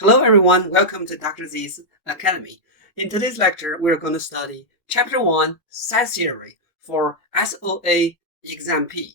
Hello everyone, welcome to DrZ Academy. In today's lecture, we're going to study Chapter 1, Set Theory for SOA Exam P.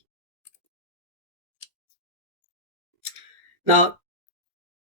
Now,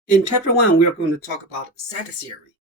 in Chapter 1, we are going to talk about set theory.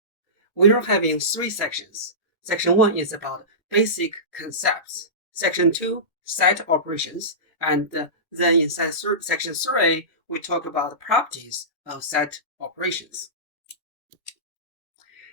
We are having 3 sections. Section 1 is about basic concepts. Section 2, set operations. And then in Section 3, we talk about properties of set operations.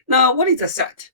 Now, what is a set?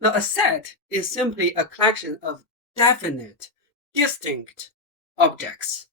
Now, a set is simply a collection of definite, distinct objects,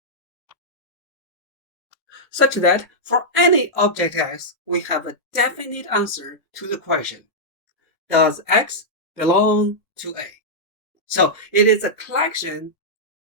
such that for any object X, we have a definite answer to the question, does X belong to A? So it is a collection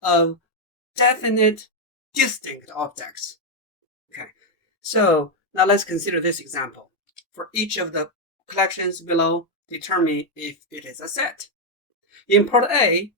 of definite, distinct objects. Okay, so now let's consider this example. For each of the collections below, determine if it is a set. In part A,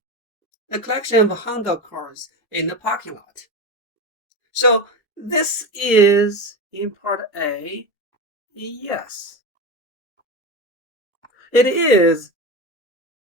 the collection of Honda cars in the parking lot. So this is in part A, yes. It is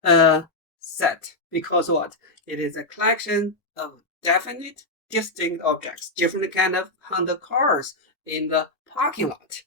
a set because what? It is a collection of definite, distinct objects, different kind of Honda cars in the parking lot.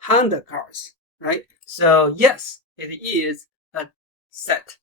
Honda cars, right? So yes, it is a set.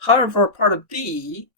However, for part B,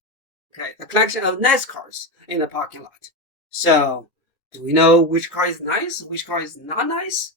okay, the collection of nice cars in the parking lot. So do we know which car is nice, which car is not nice?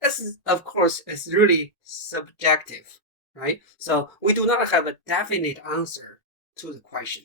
This, of course, is really subjective, right? So we do not have a definite answer to the question.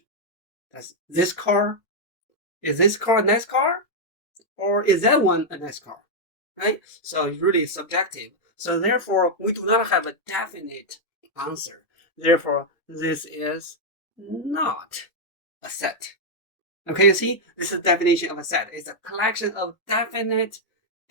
Is this car a nice car? Or is that one a nice car? Right? So it's really subjective. So therefore, we do not have a definite answer. Therefore, this is not a set. Okay, you see, this is the definition of a set. It's a collection of definite,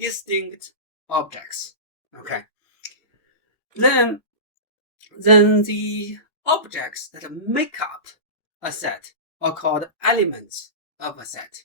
distinct objects. Okay. Then the objects that make up a set are called elements of a set.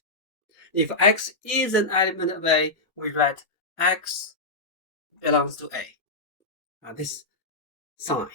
If X is an element of A, we write X belongs to A. This sign.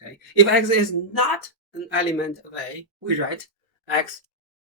Okay. If X is not an element of A, we write X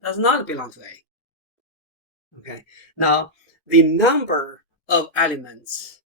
does not belong to A. Okay. Now, the number of elements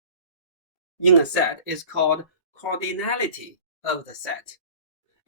in a set is called cardinality of the set.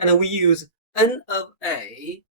And we use N of A,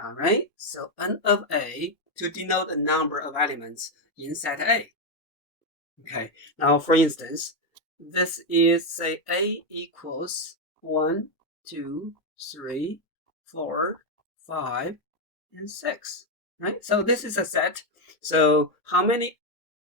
all right? So N of A to denote the number of elements in set A. Okay, now for instance, this is, say, A equals 1, 2, 3, 4, 5, and 6, right? So this is a set. So how many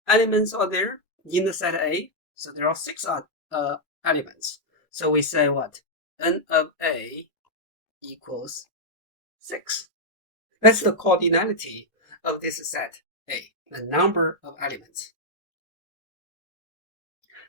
elements are there in the set A? So there are 6 elements. So we say what? N of A equals 6. That's the cardinality of this set A, the number of elements.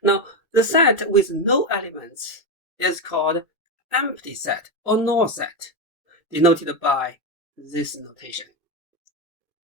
Now, the set with no elements is called empty set or null set, denoted by this notation.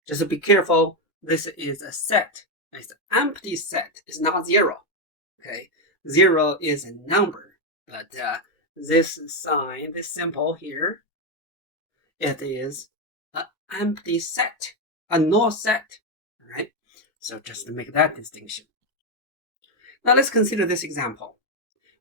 Just be careful, this is a set. It's an empty set. It's not 0. Okay, 0 is a number, but this sign, this symbol here, it is an empty set, a null set. All right, so just to make that distinction. Now let's consider this example.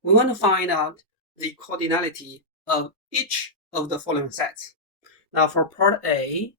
We want to find out the cardinality of each of the following sets. Now for part A,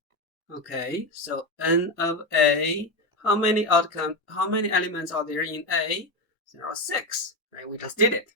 okay, so N of A, how many elements are there in A? There are 6, right? We just did it.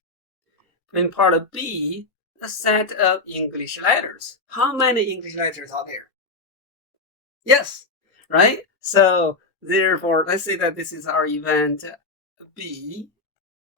In part B, a set of English letters. How many English letters are there? Yes, right? So therefore, let's say that this is our event B.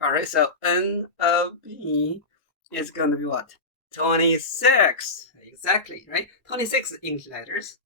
All right, so N of B is going to be what? 26. Exactly, right? 26 English letters.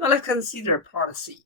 Now let's consider part C.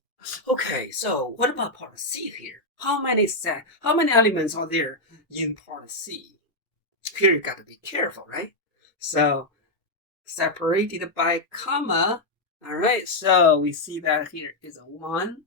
Okay, so what about part C here? How many elements are there in part C? Here you got to be careful, right? So separated by comma. All right, so we see that here is a 1,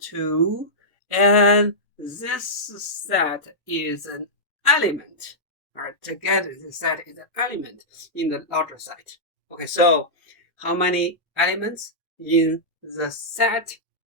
2, and this set is an element. All right, together this set is an element in the larger set. Okay, so how many elements in the set?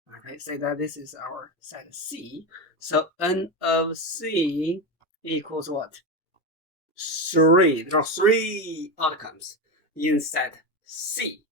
All right, say that this is our set C. So N of C equals what? 3. There are 3 outcomes in set C.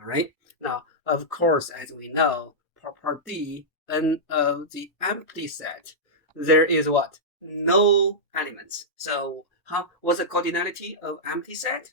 All right. Now, of course, as we know, for D, N of the empty set, there is what? No elements. So, what's the cardinality of empty set?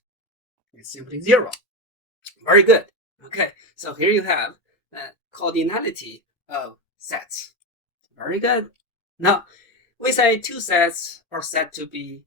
It's simply 0. Very good. Okay. So here you have the cardinality of sets. Very good. Now, we say 2 sets are said to be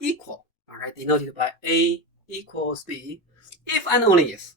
equal. All right, denoted by A equals B, if and only if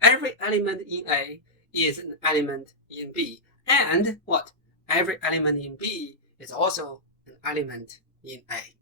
every element in A is an element in B, and what? Every element in B is also an element in A.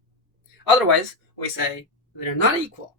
Otherwise, we say they're not equal.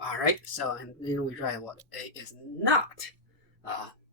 All right, so and then we write what? A is not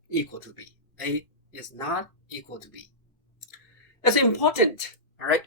equal to B. A is not equal to B. It's important, all right,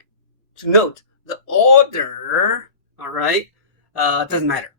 to note the order, all right, doesn't matter.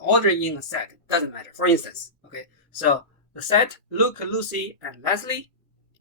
Order in a set doesn't matter. For instance, okay, so the set Luke, Lucy, and Leslie,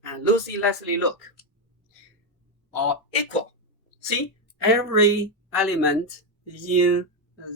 and Lucy, Leslie, Luke are equal. See, every element in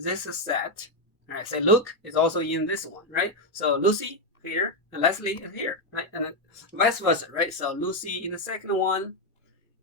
this set, all right, say Luke is also in this one, right? So Lucy here and Leslie is here, right? And vice versa, right? So Lucy in the second one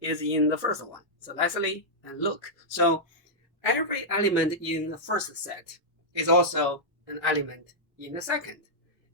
is in the first one. So Leslie and Luke. So every element in the first set is also an element in the second.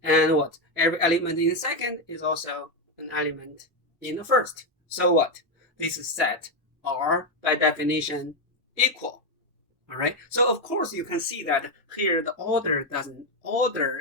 And what? Every element in the second is also an element in the first. So what? This set are by definition equal. All right. So of course you can see that here the order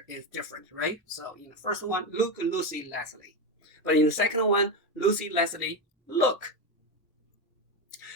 is different, right? So in the first one, Luke, Lucy, Leslie. But in the second one, Lucy, Leslie, Luke.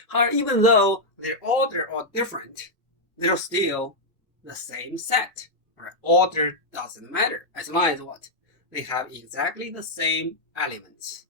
However, even though their order are different, they're still the same set. Right? Order doesn't matter as long as what? They have exactly the same elements.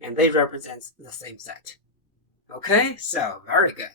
And they represent the same set. Okay, so very good.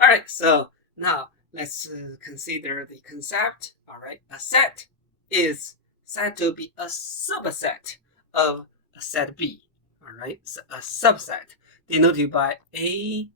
All right, so now let's consider the concept. All right, a set is said to be a subset of a set B. All right, so a subset denoted by A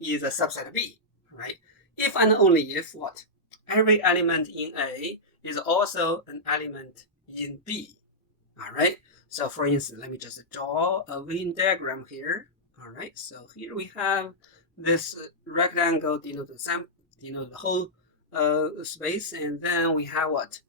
is a subset of B. Right? If and only if what? Every element in A is also an element in B. All right. So for instance, let me just draw a Venn diagram here. All right. So here we have this rectangle denote the whole space, and then we have what?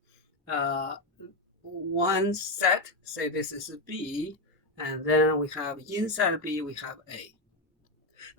One set. Say this is B, and then we have inside B we have A.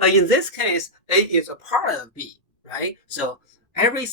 Now in this case, A is a part of B, right? So every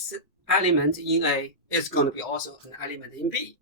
element in A is going to be also an element in B,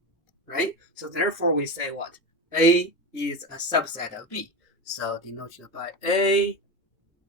right? So therefore we say what? A is a subset of B. So denoted by A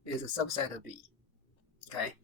is a subset of B. Okay.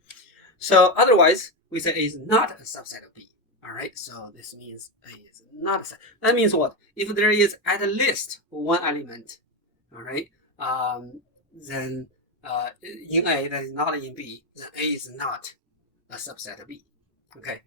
So otherwise we say A is not a subset of B. All right. So this means A is not a set. That means what? If there is at least one element, all right, then in A that is not in B, then A is not a subset of B. Okay.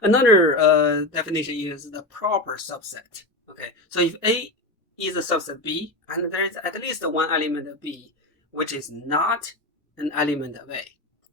Another definition is the proper subset. Okay. So if A is a subset B, and there is at least one element of B which is not an element of A,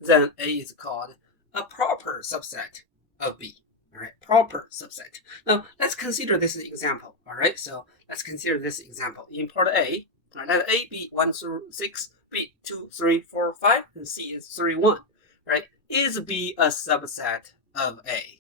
then A is called a proper subset of B. All right, proper subset. Now let's consider this example. All right, so let's consider this example. In part A, let A be 1 through 6, B 2, 3, 4, 5, and C is 3, 1. Right? Is B a subset of A?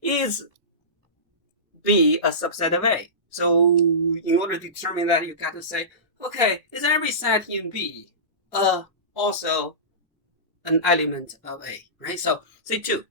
Is B a subset of A? So in order to determine that, you got to say, okay, is every set in B also an element of A, right? So say 2.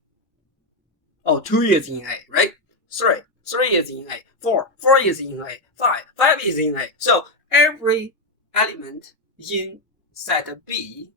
Oh, 2 is in A, right? 3 is in A. 4 is in A. 5 is in A. So every element in set B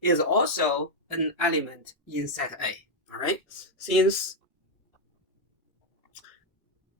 is also an element in set A, all right? Since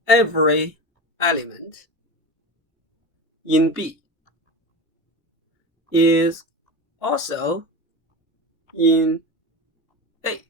every element in B is also in A,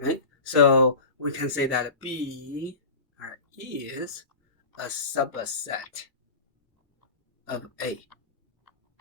right? So we can say that B is a subset of A,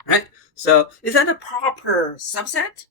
right? So is that a proper subset?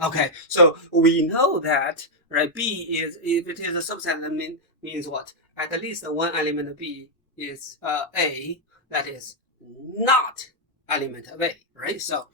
Okay, so we know that, right? B is, if it is a subset, that means what? At least one element of B is A that is not element of A, right? So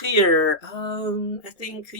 here, I think,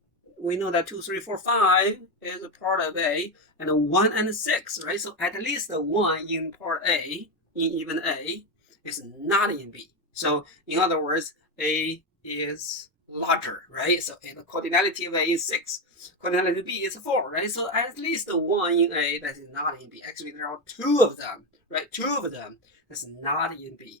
we know that 2, 3, 4, 5 is a part of A, and 1 and 6, right? So at least the 1 in part A, in even A, is not in B. So in other words, A is larger, right? So the cardinality of A is 6. Cardinality of B is 4, right? So at least the 1 in A that is not in B. Actually, there are 2 of them, right? 2 of them that's not in B.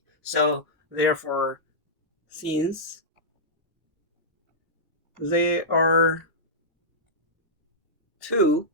So therefore, since there are 2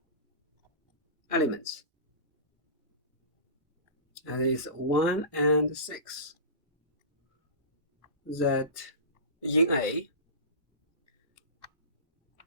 elements, that is 1 and 6, that in A,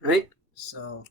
right? So,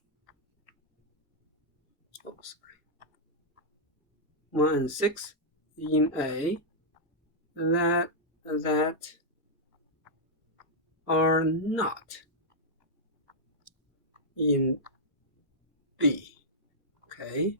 1 and 6 in A that are not in B. Okay.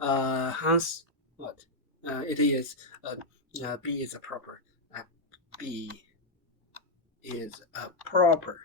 Hence, what? It is B is a proper. B is a proper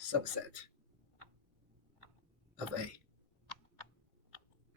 subset of A.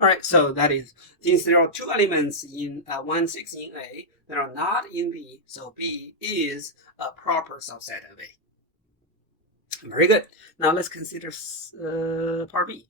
All right, so that is, since there are 2 elements in 1, 6 in A that are not in B, so B is a proper subset of A. Very good. Now let's consider part B.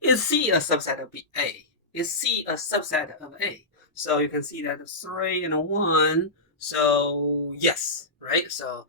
Is C a subset of A? Is C a subset of A? So you can see that 3 and 1. So yes, right? So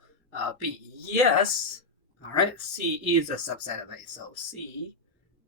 B, yes. All right, C is a subset of A. So C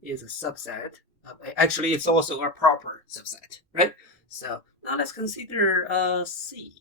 is a subset of A. Actually, it's also a proper subset, right? So now let's consider C.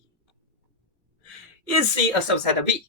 Is C a subset of B?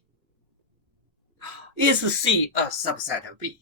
Is C a subset of B?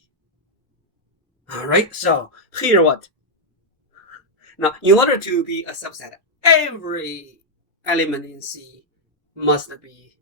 All right, so here what? Now, in order to be a subset, every element in C must be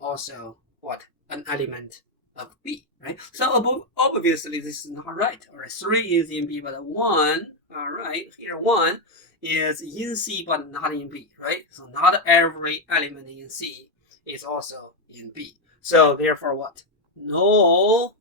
also what? An element of B, right? So obviously this is not right. All right, 3 is in B, but 1, all right, here 1 is in C but not in B, right? So not every element in C is also in B. So therefore what? No,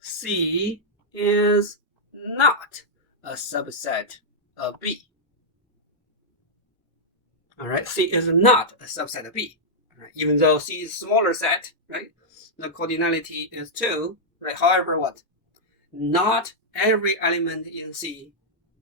C is not a subset of B. All right, C is not a subset of B. All right, even though C is a smaller set, right? The cardinality is 2, right? However, what? Not every element in C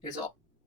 is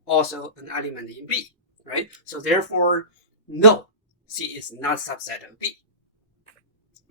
also an element in B, right? So therefore, no, C is not a subset of B.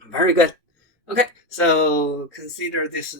Very good. Okay, so consider this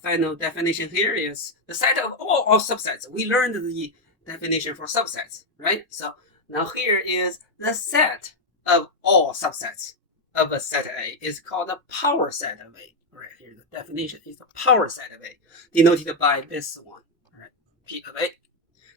final definition here is the set of all subsets. We learned the definition for subsets, right? So now here is the set of all subsets of a set A is called the power set of A. Right here, the definition is the power set of A, denoted by this one, right? P of A.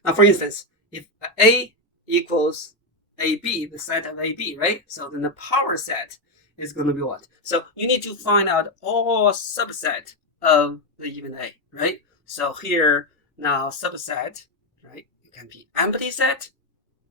Now, for instance, if A equals AB, the set of AB, right? So then the power set is going to be what? So you need to find out all subset of the even A, right? So here now subset, right? It can be empty set,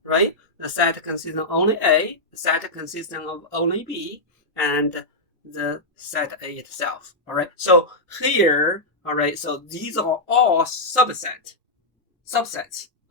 right? The set consists of only A, the set consists of only B, and the set A itself. All right. So here, all right. So these are all subsets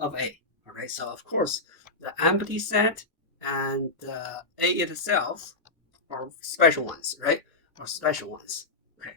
of A. All right. So of course, the empty set and A itself are special ones, right? Are special ones. Okay.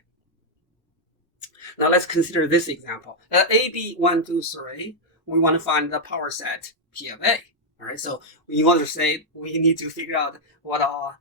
Now let's consider this example. A, B, 1, 2, 3. We want to find the power set P of A. All right. So in order to say, we need to figure out what are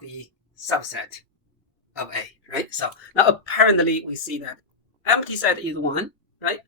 the subset of A, right? So now apparently we see that empty set is 1, right?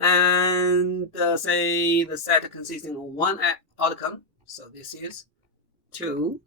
and say the set consisting of one outcome. So this is 2,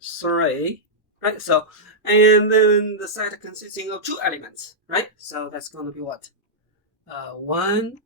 3, right? So, and then the set consisting of 2 elements, right? So that's going to be what? 1,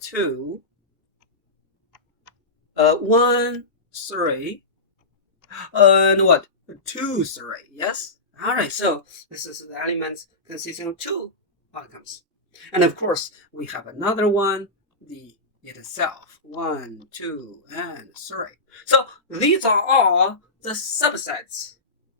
2, 1, 3, and what? 2, 3. Yes. All right. So this is the elements consisting of 2 outcomes, and of course we have another one, the itself. 1, 2, and 3. So these are all the subsets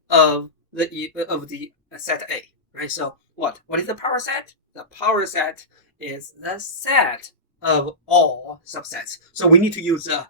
of the set A, right? So what is the power set? The power set is the set of all subsets. So we need to use a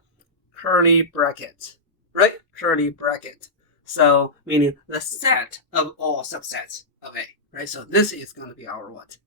curly bracket, right? Curly bracket. So meaning the set of all subsets of A, right? So this is going to be our what?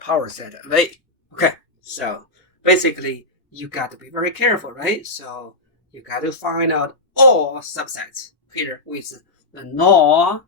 Power set of A. Okay, so basically you got to be very careful, right? So you got to find out all subsets here with the null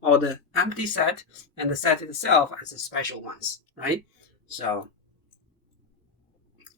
or the empty set and the set itself as the special ones, right? So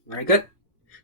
very good.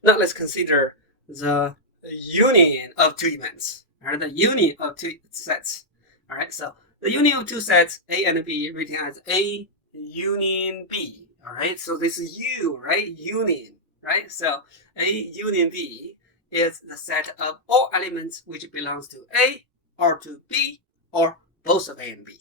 Now let's consider the union of 2 events, right? The union of 2 sets. All right, so the union of 2 sets, A and B, written as A union B. All right, so this is U, right? Union, right? So A union B is the set of all elements which belongs to A or to B or both of A and B.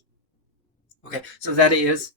Okay, so that is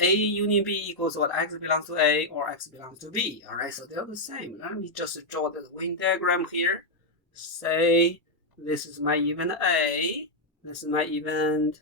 A union B equals what? X belongs to A or X belongs to B. All right, so they're the same. Let me just draw the Venn diagram here. Say this is my event A, this is my event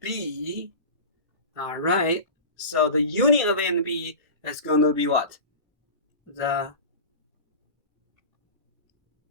B. All right, so the union of A and B is going to be what?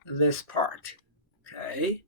This part. Okay.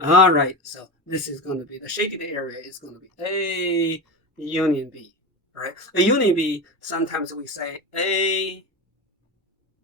All right, so this is going to be the shaded area is going to be A union B. All right, a union B, sometimes we say A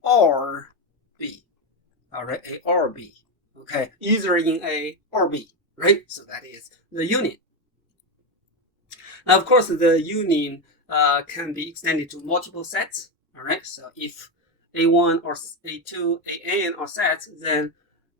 or B. All right, A or B. Okay, either in A or B, right? So that is the union. Now, of course, the union can be extended to multiple sets. All right, so if A1 or A2, AN are sets, then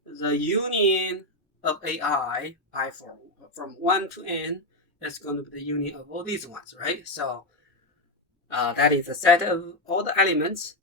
the union of AI, from 1 to n, is going to be the union of all these ones, right? So that is a set of all the elements.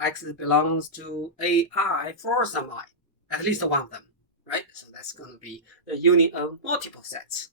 X belongs to AI for some I, at least one of them, right? So that's going to be the union of multiple sets.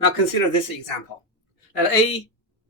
Now consider this example. That A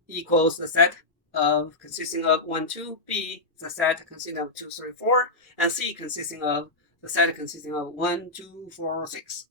equals the set of consisting of 1, 2, B the set consisting of 2, 3, 4, and C consisting of the set consisting of 1, 2, 4, 6.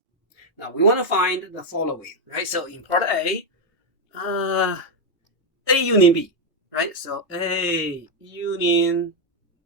Now we want to find the following, right? So in part A union B, right? So A union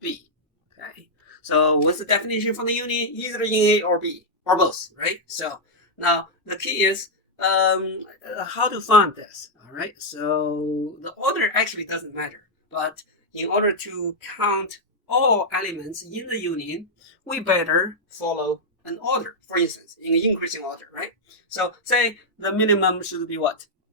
B. Okay. So what's the definition for the union? Either in A or B or both, right? So now the key is how to find this. All right. So the order actually doesn't matter, but in order to count all elements in the union, we better follow an order. For instance, in an increasing order, right? So say the minimum should be what?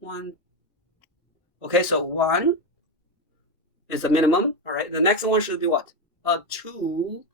1. Okay, so 1 is the minimum. All right, the next one should be what? 2.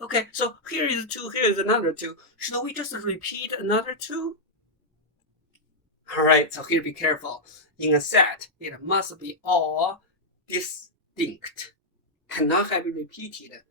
Okay, so here is 2, here is another 2. Should we just repeat another 2? All right, so here be careful. In a set, it must be all distinct. Cannot have repeated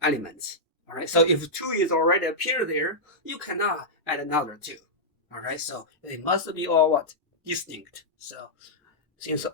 elements. All right, so if 2 is already appear there, you cannot add another 2. All right, so it must be all what? Distinct. So since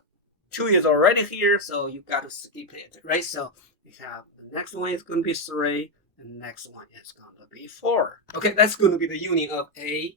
2 is already here, so you got to skip it, right? So we have the next one is going to be 3, and the next one is going to be 4. Okay, that's going to be the union of A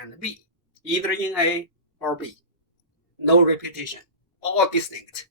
and B, either in A or B. No repetition, all distinct.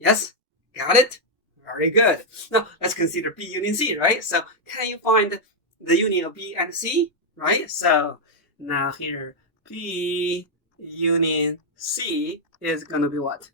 Yes, got it? Very good. Now let's consider B union C, right? So can you find the union of B and C, right? So now here B union C is going to be what?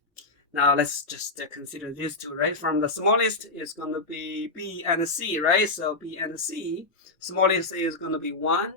Now let's just consider these two, right? From the smallest is going to be B and C, right? So B and C, smallest is going to be 1,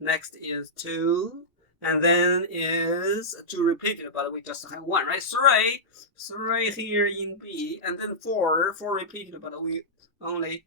next is 2, and then is 2 repeated, but we just have 1, right? 3 here in B, and then 4 repeated, but we only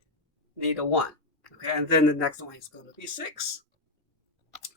need 1. Okay, and then the next one is going to be 6.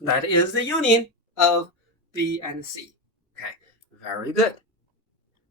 That is the union of B and C. Okay, very good.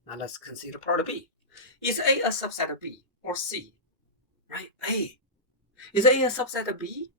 Now let's consider part B. Is A a subset of B or C? Right? A. Is A a subset of B?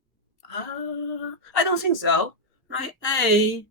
I don't think so. Right? A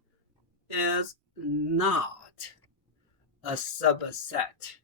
is not a subset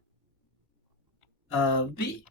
of B.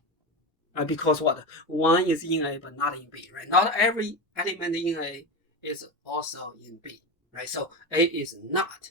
Right? Because what? 1 is in A but not in B. Right? Not every element in A is also in B. Right? So A is not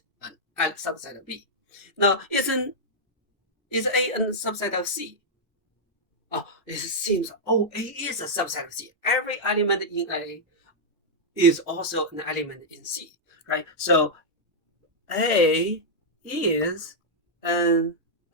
a subset of B. Now, is A a subset of C? Oh, it seems, A is a subset of C. Every element in A is also an element in C, right? So A is a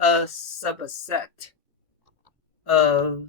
subset of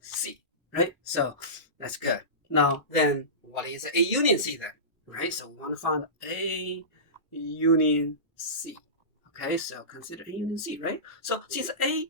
C, right? So that's good. Now, then what is A union C then, right? So we want to find A union C. Okay, so consider A union C, right? So since A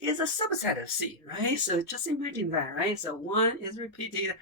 is a subset of C, right? So just imagine that, right? So 1 is repeated.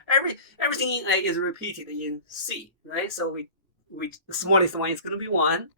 Everything in A is repeated in C, right? So the smallest one is going to be 1,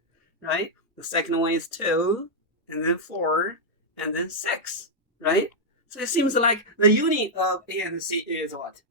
right? The second one is 2, and then 4, and then 6, right? So it seems like the union of A and C is what?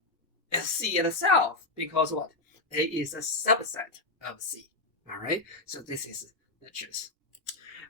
Is C itself, because what? A is a subset of C. All right. So this is the truth.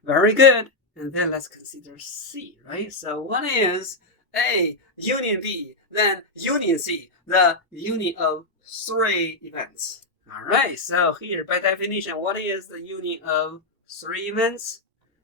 Very good. And then let's consider C, right? So what is A union B, then union C, the union of 3 events? All right. So here, by definition, what is the union of 3 events?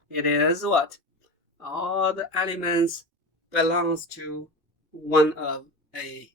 It is what? All the elements belongs to one of A,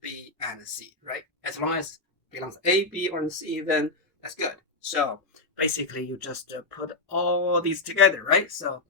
B, and C, right? As long as it belongs to A, B, or C, then that's good. So basically, you just put all these together, right? So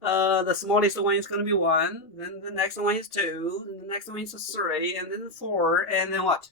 the smallest one is going to be 1, then the next one is 2, then the next one is 3, and then 4, and then what?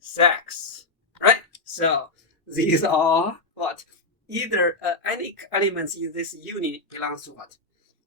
6, right? So these are what? Either any elements in this unit belongs to what?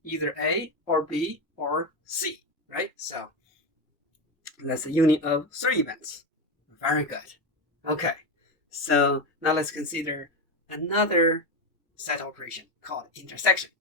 Either A or B or C, right? So that's the unit of 3 events. Very good. Okay. So now let's consider another set operation called intersection.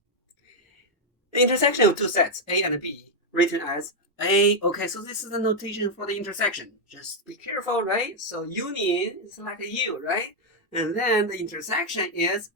The intersection of 2 sets, A and B, written as A. Okay, so this is the notation for the intersection. Just be careful, right? So union is like a U, right? And then the intersection is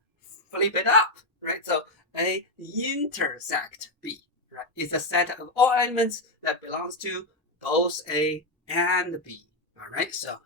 flip it up, right? So A intersect B, right? It's a set of all elements that belongs to both A and B. All right, so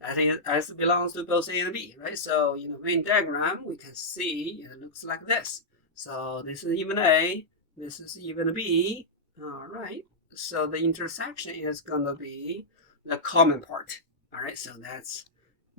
that is as belongs to both A and B, right? So in the Venn diagram, we can see it looks like this. So this is even A, this is even B. All right. So the intersection is gonna be the common part. All right. So that's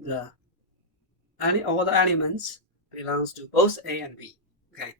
all the elements belongs to both A and B. Okay.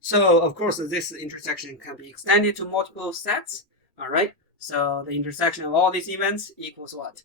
So of course this intersection can be extended to multiple sets. All right. So the intersection of all these events equals what?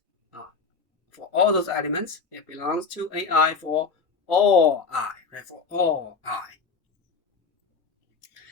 For all those elements, it belongs to AI for all I, right? For all I.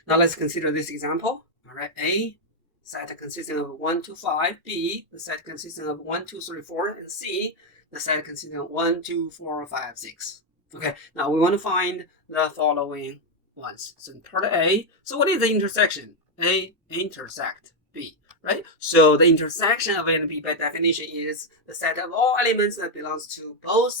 Now let's consider this example. All right, A set consisting of 1, 2, 5. B, the set consisting of 1, 2, 3, 4. And C, the set consisting of 1, 2, 4, 5, 6. Okay, now we want to find the following ones. So in part A, so what is the intersection? A intersect B. Right? So the intersection of A and B by definition is the set of all elements that belongs to both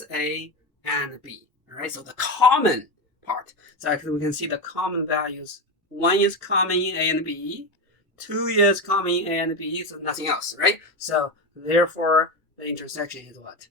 A and B. All right? So the common part. So actually we can see the common values. 1 is common in A and B. 2 is common in A and B. So nothing else, right? So therefore the intersection is what?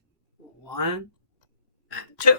1 and 2.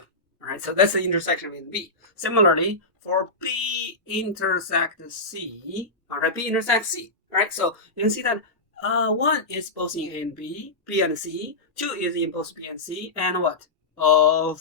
All right? So that's the intersection of A and B. Similarly, for B intersect C. All right? B intersects C. All right, so you can see that 1 is both in A and B, B and C. 2 is in both B and C, and what? 4,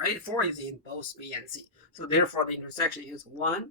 right? 4 is in both B and C. So therefore, the intersection is 1,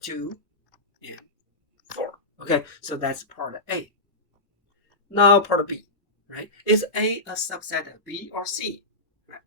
2, and 4. Okay, so that's part A. Now part B, right? Is A a subset of B or C?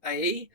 A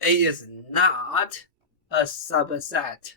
is not a subset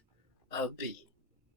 of B,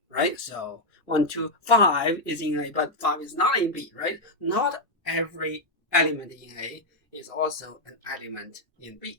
right? So 1, 2, 5 is in A, but 5 is not in B, right? Not every element in A is also an element in B.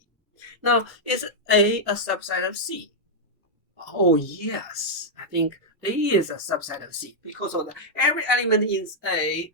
Now, is A subset of C? Oh, yes. I think A is a subset of C because of every element in A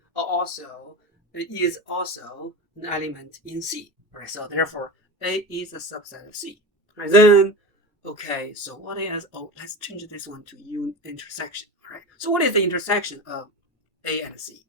is also an element in C. Right? So therefore, A is a subset of C. Right? Then, okay, so what is, let's change this one to intersection. All right. So what is the intersection of A and C?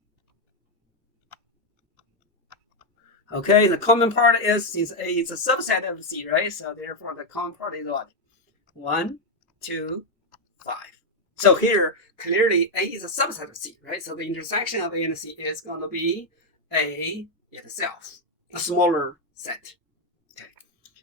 Okay, the common part is, since A is a subset of C, right? So therefore, the common part is what? 1, 2, 5. So here, clearly, A is a subset of C, right? So the intersection of A and C is going to be A itself, a smaller set. Okay,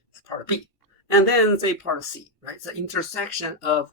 it's part of B. And then say part of C, right? The intersection of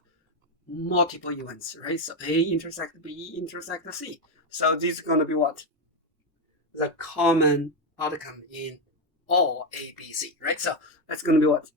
multiple events, right? So A intersect B intersect C. So this is going to be what? The common outcome in all A, B, C, right? So that's going to be what?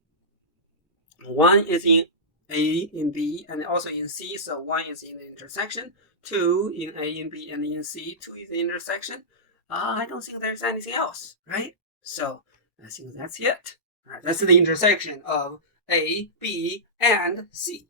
1 is in A, in B, and also in C. So 1 is in the intersection. 2 in A, in B, and in C. 2 is the intersection. I don't think there's anything else, right? So I think that's it. All right, that's the intersection of A, B, and C.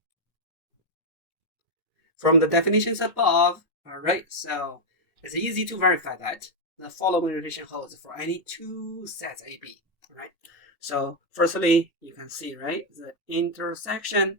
From the definitions above, all right, so it's easy to verify that the following relation holds for any two sets AB, right? So firstly, you can see, right, the intersection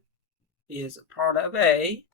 is a part of A,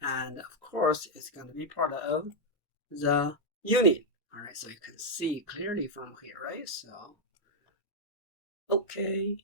and of course, it's going to be part of the union. All right, so you can see clearly from here, right? So, okay,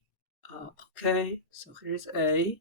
so here's A,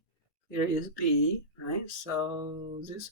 here is B, right? So this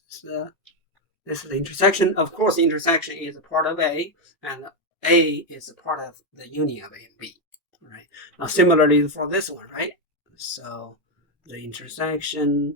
is the intersection. Of course, the intersection is a part of A, and A is a part of the union of A and B. All right. Now, similarly for this one, right? So the intersection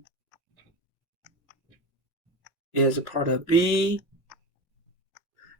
is a part of B,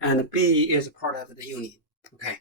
and B is a part of the union. Okay.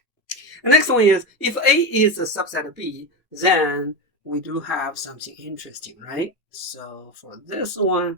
The next one is, if A is a subset of B, then we do have something interesting, right? So for this one,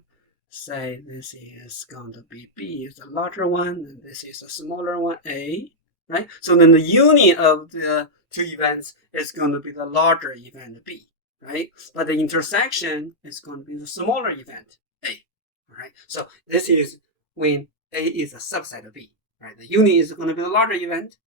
say this is going to be B is the larger one, and this is a smaller one, A, right? So then the union of the two events is going to be the larger event, B, right? But the intersection is going to be the smaller event, A, all right? So this is when A is a subset of B, right? The union is going to be the larger event,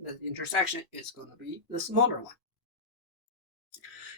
the intersection is going to be the smaller one.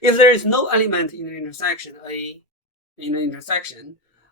If there is no element in the intersection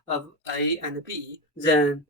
of A and B, then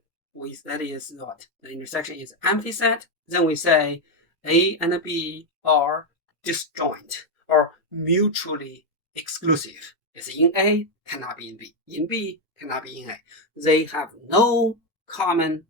that is what? The intersection is empty set. Then we say A and B are disjoint or mutually exclusive. It's in A, cannot be in B. In B, cannot be in A. They have no common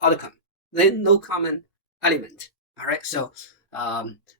outcome. No common element. All right. So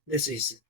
this is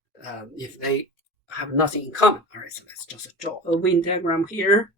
if they have nothing in common. All right. So let's just draw a Venn diagram here.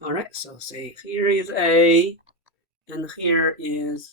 All right. So say here is A, and here is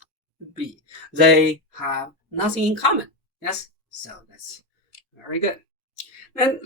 B. They have nothing in common. Yes. So that's very good. And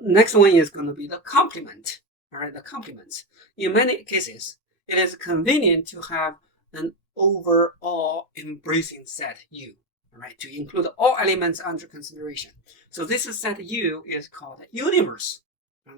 next one is going to be the complement. All right. The complements. In many cases, it is convenient to have an overall embracing set U. Right, to include all elements under consideration. So this set U is called the universe.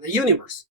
The universe.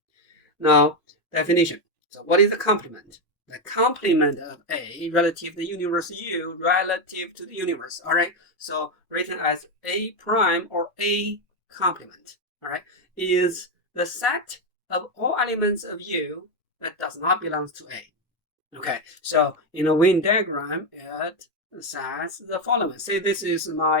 Now, definition. So what is the complement? The complement of A relative to the universe U relative to the universe. All right. So written as A prime or A complement. All right, is the set of all elements of U that does not belong to A. Okay. So in a Venn diagram, it says the following. Say this is my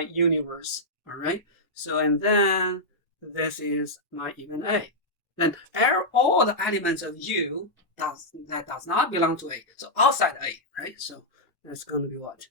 universe, all right? So, and then this is my even A. Then all the elements of U that does not belong to A. So outside A, right? So that's going to be what?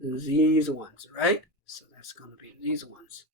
These ones, right? So that's going to be these ones.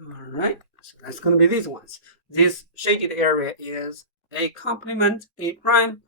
All right. So that's going to be these ones. This shaded area is A complement, A prime,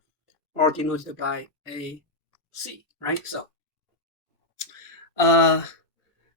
or denoted by A C, right? So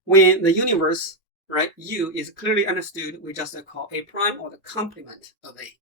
when the universe, right, U is clearly understood, we just call A prime or the complement of A.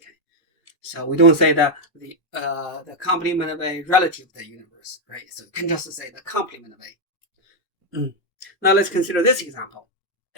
Okay. So we don't say that the complement of A relative to the universe, right? So you can just say the complement of A. Now let's consider this example.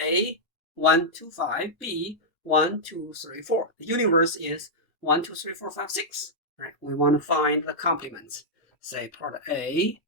A 1, 2, 5, B 1, 2, 3, 4. The universe is 1, 2, 3, 4, 5, 6. Right? We want to find the complement. Say part A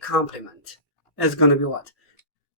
complement is going to be what?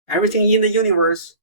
Everything in the universe,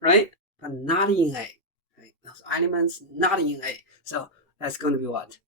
right? But not in A. Right? Those elements not in A. So that's going to be what?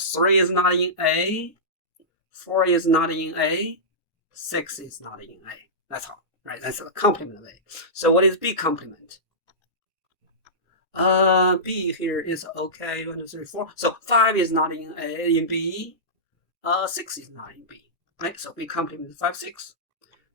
3 is not in A. 4 is not in A. 6 is not in A. That's all. Right? That's the complement of A. So what is B complement? B here is okay. 1, 2, 3, 4. So 5 is not in A in B. 6 is not in B. Right? So B complement is 5, 6.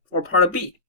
For part B,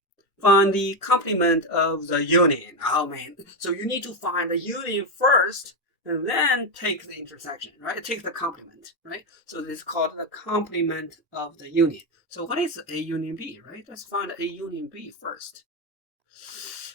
find the complement of the union. Oh man! So you need to find the union first, and then take the intersection. Right? Take the complement. Right? So this is called the complement of the union. So what is A union B? Right? Let's find A union B first.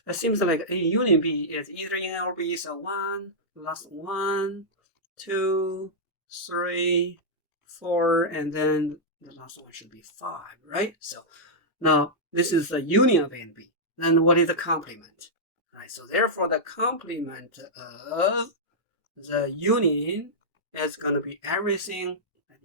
It seems like A union B is either in A or B. So 1, last 1, 2, 3, 4, and then the last one should be 5, right? So now this is the union of A and B. Then what is the complement? Right. So therefore, the complement of the union is going to be everything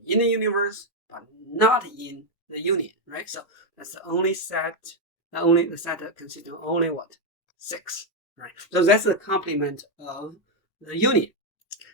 in the universe, but not in the union, right? So that's the only set. The set consists of only what? 6, right? So that's the complement of the union.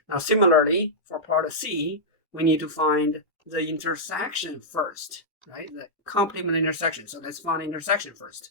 Now, similarly, for part C, we need to find the intersection first, right? The complement intersection. So let's find the intersection first.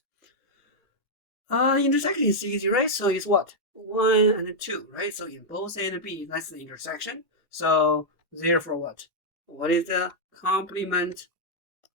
Intersection is easy, right? So it's what? 1 and 2, right? So in both A and B, that's the intersection. So therefore, what? What is the complement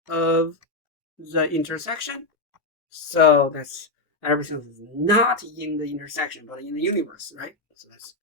of the intersection? So that's everything is not in the intersection, but in the universe, right? So that's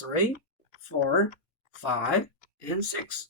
3, 4, 5, and 6.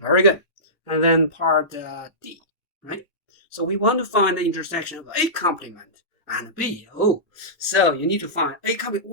Very good. And then part D, right? So we want to find the intersection of A complement and B. Oh, so you need to find A complement.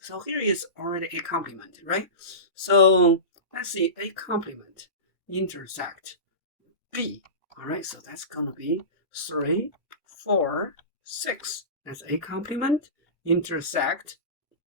So here is already A complement, right? So let's see, A complement intersect B. All right, so that's going to be 3, 4, 6. That's A complement intersect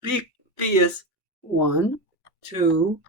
B. B is 1, 2,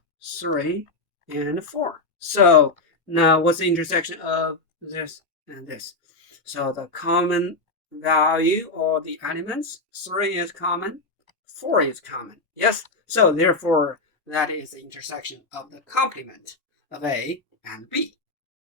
3, and 4. So now what's the intersection of this and this? So the common value or the elements, 3 is common, 4 is common. Yes. So therefore, that is the intersection of the complement of A and B.